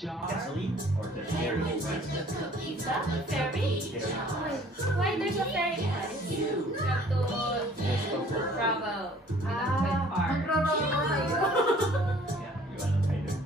Gasoline or the ferry? Pizza? Ferry? Why there's a ferry, guys? You have to travel. Magraroon ka kayo. Yeah, you wanna try the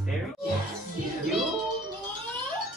ferry? You?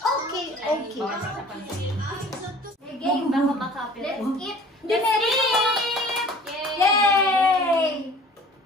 Okay, okay. Game. Baka makapit. Let's eat. Yay!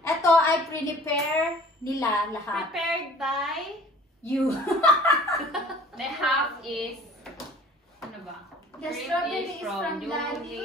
Ito ay prepare nila lahat. Prepared by? You. The half is, ano ba? The Cream strawberry is from Julie. Daddy.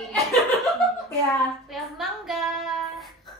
Kaya, We have manga.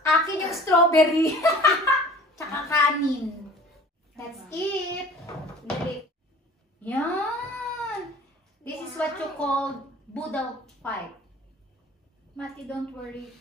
akin yung strawberry. Tsaka kanin. That's it. Yan. This is what you call Boodle fight. Mati, don't worry.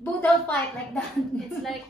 Boodle fight like that. It's like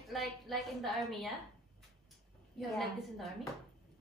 in the army, yeah? You have Yeah. like this in the army?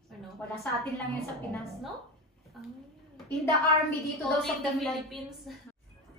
Or no? Wala sa atin lang yun sa Pinas. No? In the army dito daw Only sa in the Finland. Philippines.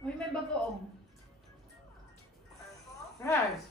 Uy, may bagoong. Yes.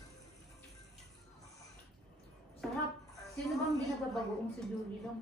Sarap. Sino bang hindi nababagoong si Julie lang?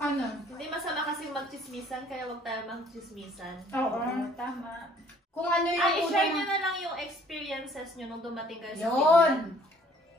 Ano? Hindi masama kasi magchismisan, kaya wag tayo magchismisan. Oo, tama. Kung ano yung Ay, share nyo unang... na lang yung experiences nyo nung dumating kayo sa Yun! Finland.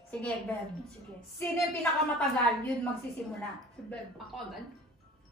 Sige, Beb. Sige. Sino yung pinakamatagal? Yun magsisimula. Si Beb, ako agad.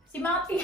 Si Mati.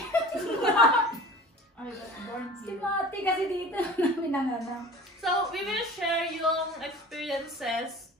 I was born Si Mati kasi dito namin nanganak. So, we will share yung experiences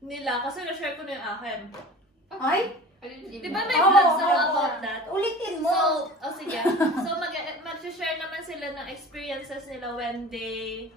nila kasi na-share ko na yung akin. Ay? Di ba may Oo, vlogs ako oo. about that? Ulitin So, mo. sige. So, mag-share naman sila ng experiences nila when they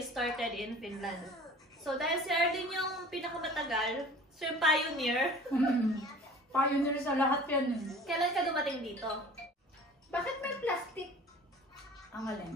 started in Finland. So, dahil si Arlene yung pinakamatagal, siya yung pioneer. Pioneer sa lahat yan. Kailan ka dumating dito? Bakit may plastic? Ang alin.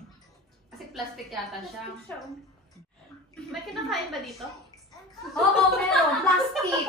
Kasi plastic yata siya. May kinakain ba dito? Oo, meron. Plastic.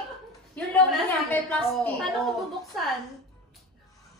Yung loob niya, may plastic. Paano ko Oo. bubuksan?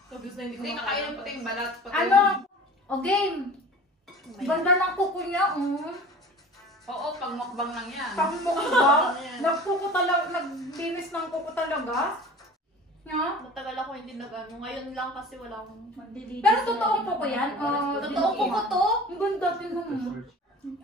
Obvious na Hindi kakain ng puting balat. Ano? O game. Ganda ng kuko niya. Oo, pang mukbang lang yan. Pangmukbang. Nagkuko talaga. Naglinis ng kuko talaga. Nga? Matagal ako hindi nag-ano. Ngayon lang kasi wala akong maglilinis. Pero totoong kuko yan? Totoong kuko to? Ang ganda din naman.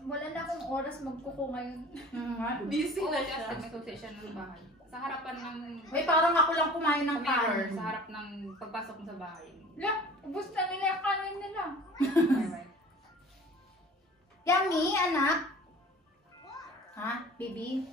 Wala na akong oras magkuko ngayon. Busy Oo, na kasi siya. may susi siya ng bahay. Sa harapan ng May parang ako lang kumain ng mirror, kanin. sa harap ng pagpasok mo sa bahay. La, ubus na nila yung kanin nila. Alright. Yummy, anak. Ha, baby?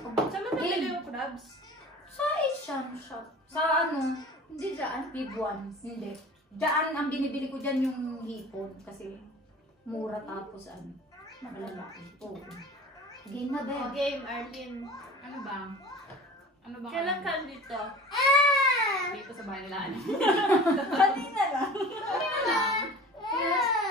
Saan mo nabili yung crabs? Sa Asian shop. Sa ano? Hindi dyan. Big one. Hindi. Dyan, ang binibili ko dyan yung hipon. Kasi mura tapos ano. Nakalalaki. Oo. Game na, Oh, babe. game, Arlene. Ano ba? Ano ba? Kailan ka dito? Dito sa bahay nila. Kanina lang.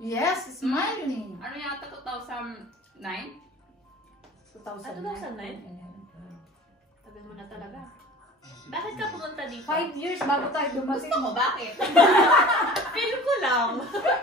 Yes, smiling. Ano yata 2009? 2009. Tagal mo na talaga. Bakit ka pumunta dito? 5 years bago tayo dumating. Gusto mo, bakit? Feel ko lang.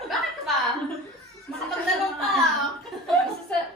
Bakit ba? Makapagtanong ka.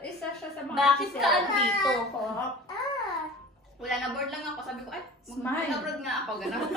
Isa siya sa mga Bakit ka andito? Wala na, bored lang ako. Sabi ko, ay, Smile. mag-abroad nga ako, gano'n.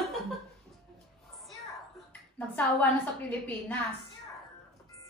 Nagsawa na sa Pilipinas.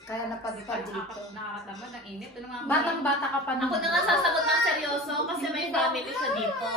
Kaya napadipad dito. Nakakatamad, ang init. Ano nga? Batang-bata ka pa na. Ako na nga sasagot ng seryoso kasi may family siya dito.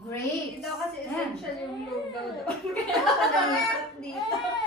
Great. Ito kasi essential yung lugaw doon.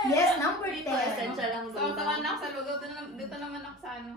Yes, number Dito 10. essential lang So, tawa na ako sa lugaw. Dito naman ako sa ano.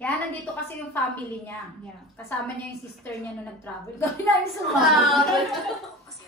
Yan, nandito kasi yung family niya. Kasama niya yung sister niya nung nag-travel. Kami na yung sumama.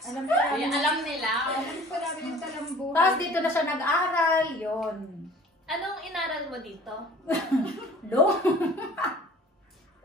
Alam ko Kaya alam nila. Alam ko namin yung talambuhay. Tapos dito na siya nag-aral. Yun. Anong inaral mo dito? Lo.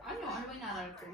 Ano ba inaral ko?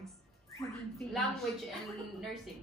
Maging Finnish. Language and nursing.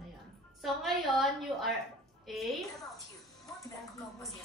Ayan. So ngayon, you are she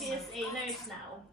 is a nurse now.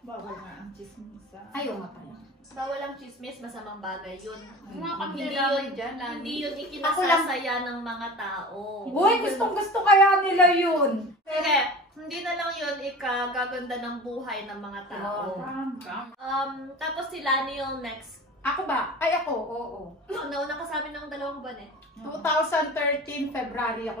Bawal nga ang chismosa. Ayaw nga pala. Bawal ang chismis, masamang bagay yun. Mga pamilya Hindi namin yun, dyan. hindi yun ikinasasaya ng mga tao. Uy, gustong-gusto kaya nila yun. Sige, hindi na lang yun ikagaganda ng buhay ng mga tao. Come. Tapos si Lani yung next. Ako ba? Ay ako, oo. Nauna ka sa amin ng 2 buwan eh. 2013 February ako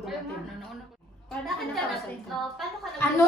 Ayun nga, dumating. nauna ko. Bakit ka natin? Paano ka natin? Ano?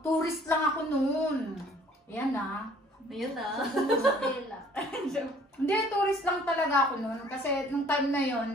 Tourist lang ako noon. Yan na. Ayun na. Stella. Hindi, tourist lang talaga ako noon. Kasi nung time na yon,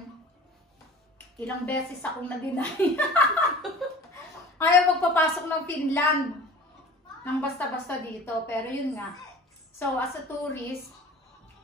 ilang beses akong na-deny. Ayaw magpapasok ng Finland. Nang basta-basta dito. Pero yun nga. So, as a tourist,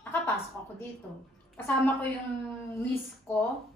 nakapasok ako dito. Kasama ko yung miss ko.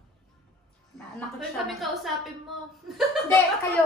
Anak ko Pwede siya. kami kausapin mo. Hindi, kayo.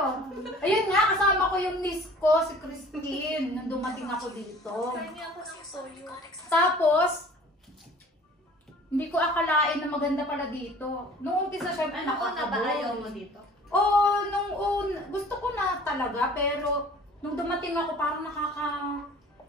Ayun nga, kasama ko yung niece ko, si Christine, nung dumating ako dito. Pwede ako ng soyo. Tapos, hindi ko akalain na maganda pala dito. Nung umpisa, syempre, Ano ko na ba nakakabol. ayaw mo dito? Oo, gusto ko na talaga, pero nung dumating ako, parang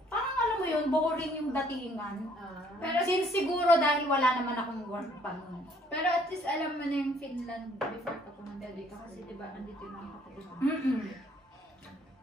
parang alam mo yun, boring yung datingan. Pero, Since siguro dahil wala naman akong work pa noon. pero at least alam mo na yung Finland before ka pumunta dito. Kasi diba, nandito yung mga kapatid mo.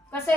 Kasi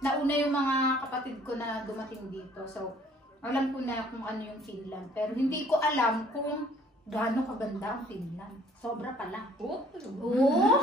nauna yung mga kapatid ko na dumating dito. So, alam ko na kung ano yung Finland. Pero hindi ko alam kung gaano kaganda ang Finland. Sobra pala. Oh, Oo?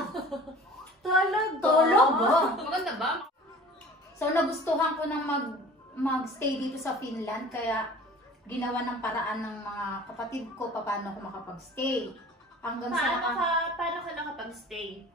Talaga? maganda ba? So, nagustuhan ko nang mag-stay dito sa Finland. Kaya, ginawa ng paraan ng mga kapatid ko paano ako makapag-stay. Hanggang Paano ka nakapag-stay?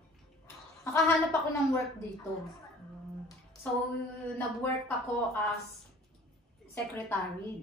nakahanap ako ng work dito. So, nag-work ako as secretary.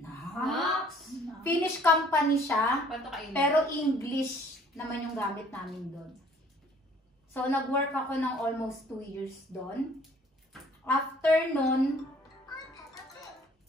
Finnish company siya, Paano kainin? pero English naman yung gamit namin doon. So, nag-work ako ng almost 2 years doon. After nun,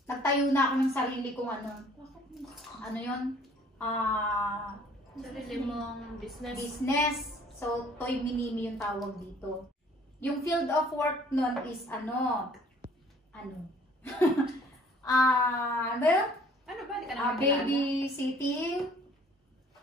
nagtayo na ako ng sarili kong ano yun? Sarili mong business. Business. So, Toy Minimi yung tawag dito. Yung field of work nun is ano? Ano ba? Hindi ka naman kilala. Babysitting.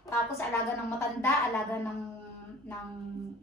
Tapos alaga ng matanda, alaga ng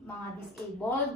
mga disabled.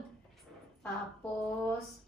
Tapos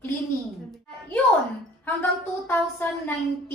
cleaning. Yun, hanggang 2019,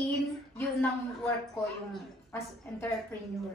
yun ang work ko, yung as entrepreneur.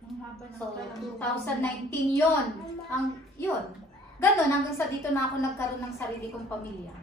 Ang haba ng So, panahon. 2019 yun. Yun. Ganon, hanggang sa dito na ako nagkaroon ng sarili kong pamilya.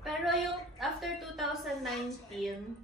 Pero yung after 2019,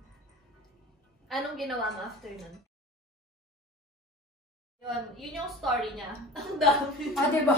anong ginawa mo after nun? Yun yung story niya. Ang dami. Diba?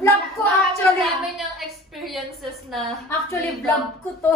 Vlog ko Ang actually. dami niyang experiences na Actually, dito. vlog ko to.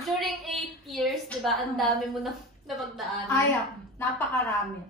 During 8 years, di ba? Ang dami mo na napagdaanan. Ay, napakarami.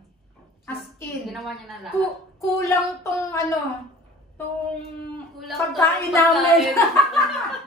As in, Ginawa niya na lahat. kulang tong tong Kulang pagkain tong namin. pagkain.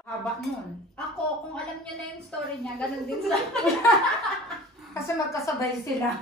Haba nun. Ako, kung alam niyo na yung story niya, ganun din sa Kasi magkasabay sila.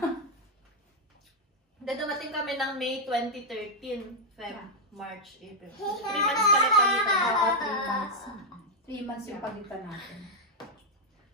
Then dumating kami ng May 2013. Feb, March, April. 3 months pala pagitan. Oo, 3 months. 3 months yung pagitan natin.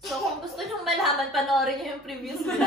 So kung gusto nyo malaman, panoorin nyo yung previous vlogs.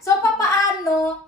So, papaano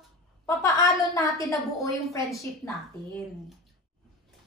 natin nabuo yung friendship natin?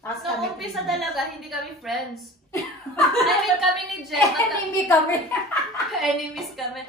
Tapos Nung umpisa talaga, hindi kami friends. I mean, kami ni Jen, Enemy kami. enemies kami.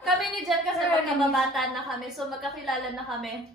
Kami ni Jen kasi magkababata na kami, so magkakilala na kami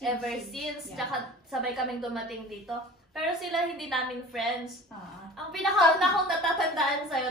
ever since. Yeah. Tsaka sabay kaming dumating dito. Pero sila hindi namin friends. Ah. Ang pinakauna kong natatandaan sa'yo,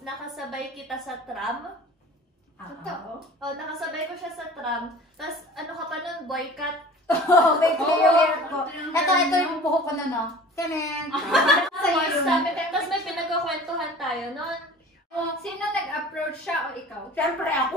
nakasabay kita sa tram. totoo. Oh, nakasabay ko siya sa tram. Tapos ano ka pa nun, boycott. Oh, may clear hair ko. Ito yung buhok ko na, no? Kanen. Tapos may pinagkakwentuhan tayo noon. Sino nag-approach siya o ikaw? Siyempre ako.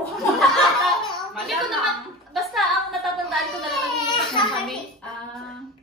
Hindi ko naman, basta ang natatandaan ko na lang nag-uusap na kami.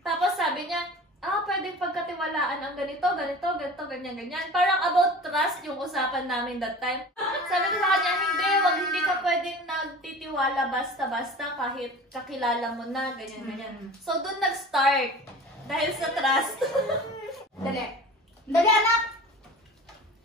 Tapos sabi niya, pwedeng pagkatiwalaan ang ganito, ganyan. Parang about trust yung usapan namin that time. Sabi ko sa kanya, hindi ka pwedeng nagtitiwala basta-basta kahit kakilala mo na, ganyan. So doon nag-start. Dahil sa trust. Dali. Dali, anak!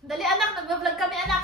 Dali anak, nag-vlog kami anak.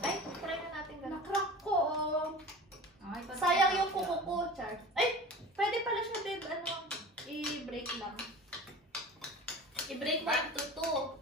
Ay, try na natin ganun. Nakrak ko, oh. Sayang yung kuko ko, Char. Ay, pwede pala siya din, i-break lang. I-break mo into 2.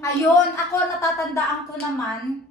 Ngayon, ako natatandaan ko naman,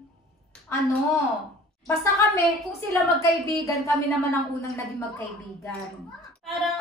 basta kami, kung sila magkaibigan, kami naman ang unang naging magkaibigan. Parang,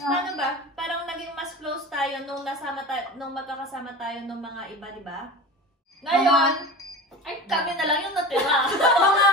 paano ba? Parang naging mas close tayo nung nung magkakasama tayo nung mga iba, di ba? Ngayon, ay kami na lang yung natira. Mga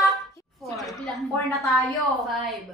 4. 4 na tayo. 5,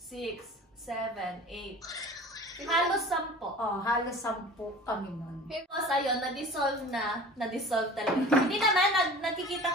6, 7, 8. Halos 10. Halos 10 kami nun. Tapos ayun, na-dissolve talaga. Hindi naman, nakikita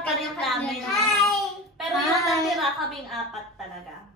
pa rin namin. Pero yung natira kaming 4 talaga.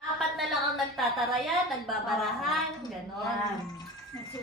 4 na lang ang nagtatarayan, nagbabarahan, gano'n. Yan.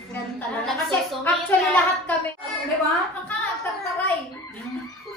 Ganun talaga. Talaga. Kasi Nagsusumitan. actually lahat kami, di ba? Taray!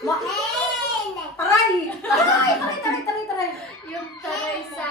Taray! Taray! Yung taray sa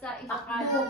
sa Takbo.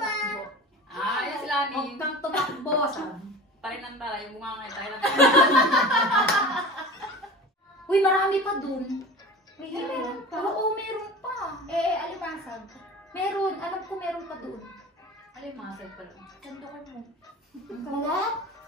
Yan sila ni. Huwag kang tumakbo. Taray ng taray. Bunga nga taray ng taray. Uy, marami pa dun. Meron pa. Oo, meron pa. Alimasag. Meron. Alam ko meron pa dun. Alimasag pala. Sandukan mo.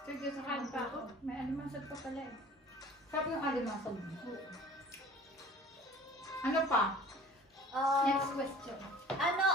Sige, sakahan pa ako. May alimasag pa pala eh. Sarap yung alimasag. Ano pa? Next question. Ano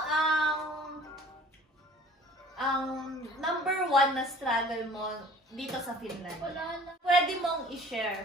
ang number 1 na struggle mo dito sa Finland? Wala na. Pwede mong i-share.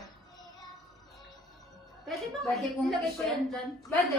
Pwede ba? Pwede kong Ilagay ko i-share. yan dyan. Pwede.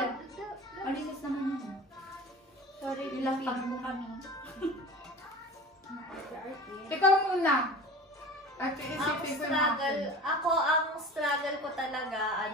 Malinis naman yun. Sorry, Ilapag mo kami. Ikaw muna. At Ang struggle ko talaga,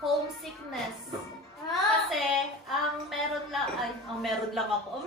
homesickness. Kasi, meron lang ako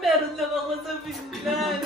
sa Finland.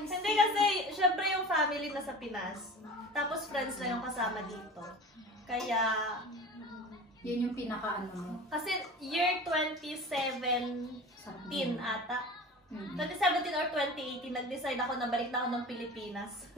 Hindi kasi, syempre yung family na sa Pinas. Tapos friends na yung kasama dito. Kaya, Yun yung pinaka mo. kasi year 2017 ata. 2017 or 2018, nag-decide ako na balik na ako ng Pilipinas.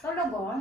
Talaga?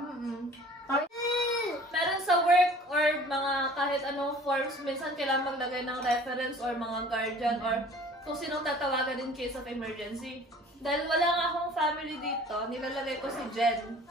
Meron sa work or mga kahit anong forms, minsan kailangan maglagay ng reference or mga guardian or kung sinong tatawagan in case of emergency. Dahil wala nga akong family dito, nilalagay ko si Jen.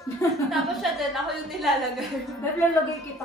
Tapos siya din, ako yung nilalagay. Naglalagay kita.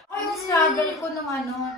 Ako yung struggle ko nung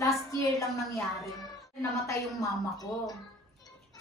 last year lang nangyari. Namatay yung mama ko.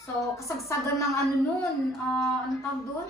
So, kasagsagan ng nun, anong tawag doon?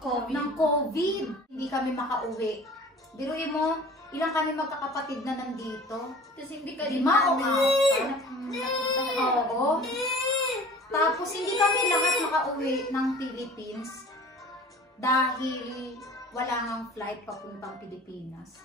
COVID. Ng COVID. Hindi kami makauwi. Biruin mo, ilang kami magkakapatid na nandito? Kasi hindi ka 5 o 4? Oo. Tapos hindi kami lahat makauwi ng Philippines dahil wala nang flight papuntang Pilipinas.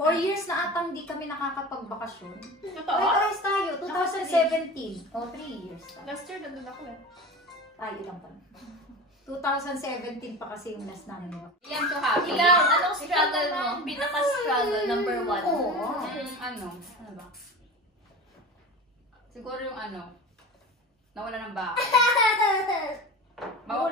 4 years na atang hindi kami nakakapagbakasyon. Totoo? Ay, tayo, 2017. 3 years. Last year, nandun ako eh. Ay, ilang pa. 2017 pa kasi yung last namin. Yan to happy. Ikaw, anong struggle mo? Pinaka-struggle, number 1. Oo. Yung ano ba? Siguro yung nawala ng baka.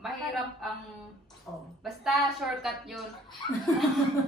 Mahirap ang, basta shortcut yun.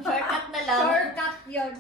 Shortcut na lang. Shortcut yun.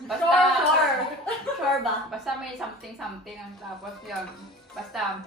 Sure ba? Basta may something ang tapos yun. Basta,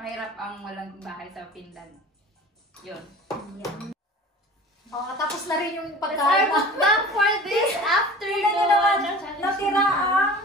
mahirap ang walang bahay sa Finland. Yun. Tapos na rin yung Are pagkain. back for this after Tingnan nyo naman, natira ang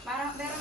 Parang meron